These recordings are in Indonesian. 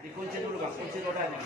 Dikunci dulu bang, kunci rodanya.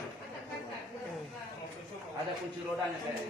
Ada kunci rodanya kayak.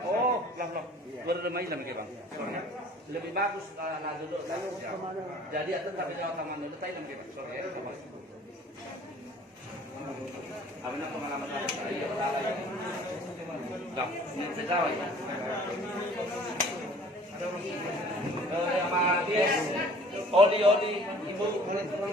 Oh, belum. Baru lemah ini bang. Lebih bagus kalau dulu. Jadi atau tapi jawab taman dulu, tapi namanya bang. Sorry ya. Apa nak pengalaman saya? Bang, ini sejauh ini. Sama dia, Odi, Ibu,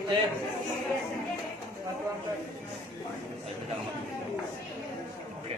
Jeff. Oke.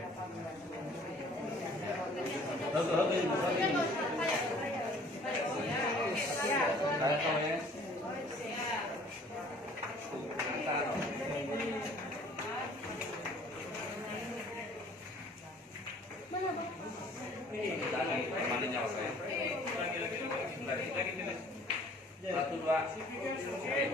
Satu dua.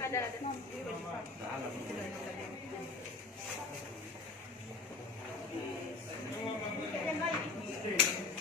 Ada.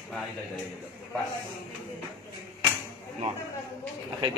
Nah, itu. Pas. No. Akhirnya